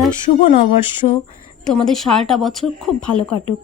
বন্ধুরা, শুভ নববর্ষ। তোমাদের সারাটা বছর খুব ভালো কাটুক।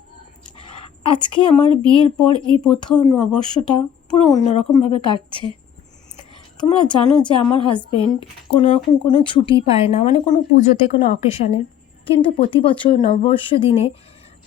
আজকে আমার বিয়ের পর এই প্রথম নববর্ষটা পুরো অন্যরকমভাবে কাটছে। তোমরা জানো যে আমার হাজব্যান্ড কোনো ছুটি পায় না, মানে কোনো পুজোতে, কোনো অকেশানে। কিন্তু প্রতি বছর নববর্ষ দিনে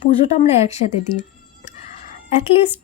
পুজোটা আমরা একসাথে দিই। অ্যাটলিস্ট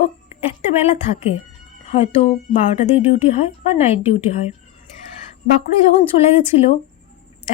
ও একটা বেলা থাকে, হয়তো 12টা দিয়ে ডিউটি হয় বা নাইট ডিউটি হয়। বাঁকুড়ায় যখন চলে গেছিলো,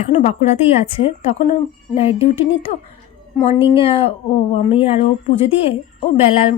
এখনও বাঁকুড়াতেই আছে, তখনও নাইট ডিউটি নিত। মর্নিংয়ে আমি আরও পুজো দিয়ে বেলার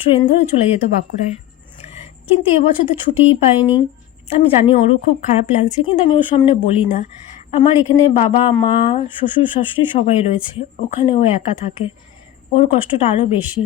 ট্রেন ধরে চলে যেত বাঁকুড়ায়। কিন্তু এবছর তো ছুটিই পাইনি। আমি জানি ওরও খুব খারাপ লাগছে, কিন্তু আমি ওর সামনে বলি না। আমার এখানে বাবা মা শ্বশুর শাশুড়ি সবাই রয়েছে, ওখানে ও একা থাকে, ওর কষ্টটা আরও বেশি।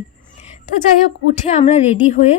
তো যাই হোক, উঠে আমরা রেডি হয়ে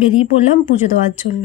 বেরিয়ে পড়লাম পুজো দেওয়ার জন্য।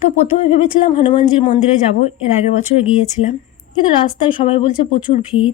তো প্রথমে ভেবেছিলাম হনুমানজির মন্দিরে যাব, এর আগের বছরে গিয়েছিলাম। কিন্তু রাস্তায় সবাই বলছে প্রচুর ভিড়,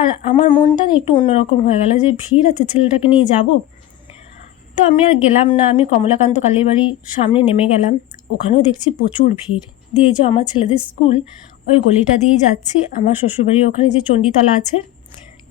আর আমার মনটা না একটু অন্যরকম হয়ে গেল যে ভিড় আছে, ছেলেটাকে নিয়ে যাব। তো আমি আর গেলাম না। আমি কমলাকান্ত কালীবাড়ির সামনে নেমে গেলাম, ওখানেও দেখছি প্রচুর ভিড়। দিয়ে যে আমার ছেলেদের স্কুল, ওই গলিটা দিয়েই যাচ্ছি। আমার শ্বশুরবাড়ির ওখানে যে চণ্ডীতলা আছে,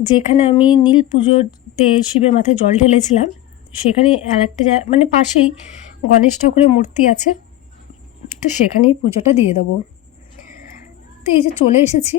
যেখানে আমি নীল পুজোতে শিবের মাথায় জল ঢেলেছিলাম, সেখানে আর একটা মানে পাশেই গণেশ ঠাকুরের মূর্তি আছে, তো সেখানেই পুজোটা দিয়ে দেবো। তো এই যে চলে এসেছি,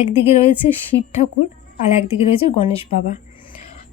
একদিকে রয়েছে শিব ঠাকুর আর একদিকে রয়েছে গণেশ বাবা।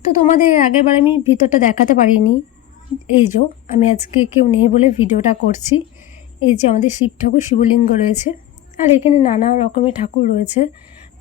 তো তোমাদের আগেরবার আমি ভিতরটা দেখাতে পারিনি। এই যে আমি আজকে কেউ নেই বলে ভিডিওটা করছি। এই যে আমাদের শিব ঠাকুর, শিবলিঙ্গ রয়েছে, আর এখানে নানা রকমের ঠাকুর রয়েছে,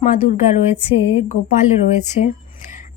মা দুর্গা রয়েছে, গোপাল রয়েছে।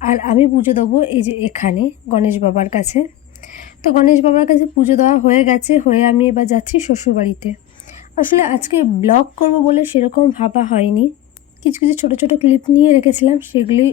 আর আমি পুজো দেবো এই যে এখানে গণেশ বাবার কাছে। তো গণেশ বাবার কাছে পুজো দেওয়া হয়ে গেছে, হয়ে আমি এবার যাচ্ছি শ্বশুরবাড়িতে। আসলে আজকে ব্লগ করব বলে সেরকম ভাবা হয়নি, কিছু কিছু ছোটো ছোটো ক্লিপ নিয়ে রেখেছিলাম, সেগুলোই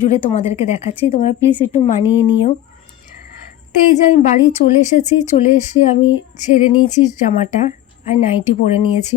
জুড়ে তোমাদেরকে দেখাচ্ছি। তোমরা প্লিজ একটু মানিয়ে নিও। তো এই যে আমি বাড়ি চলে এসেছি, চলে এসে আমি ছেড়ে নিয়েছি জামাটা আর নাইটি পরে নিয়েছি।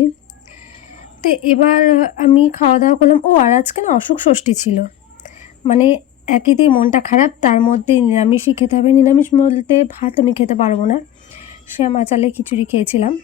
তো এবার আমি খাওয়া দাওয়া করলাম। আর আজকে না অশোক ষষ্ঠী ছিল, মানে একইতেই মনটা খারাপ, তার মধ্যে নিরামিষই খেতে হবে। নিরামিষ বলতে ভাত আমি খেতে পারবো না, শ্যামা চালে খিচুড়ি খেয়েছিলাম।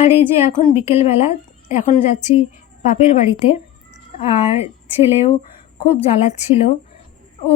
আর এই যে এখন বিকেলবেলা, এখন যাচ্ছি বাপের বাড়িতে। আর ছেলেও খুব জ্বালাচ্ছিল, ও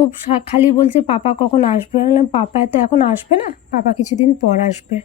খালি বলছে পাপা কখন আসবে। আমি বললাম পাপা তো এখন আসবে না, পাপা কিছুদিন পর আসবে।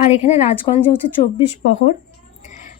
আর এখানে রাজগঞ্জে হচ্ছে 24 প্রহর।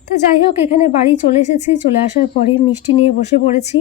তো যাই হোক, এখানে বাড়ি চলে এসেছি, চলে আসার পরেই মিষ্টি নিয়ে বসে পড়েছি।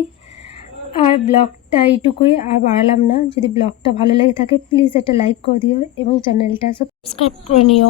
আর ব্লগটা এইটুকুই, আর বাড়ালাম না। যদি ব্লগটা ভালো লেগে থাকে প্লিজ একটা লাইক করে দিও এবং চ্যানেলটা সাবস্ক্রাইব করে নিও।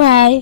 বাই।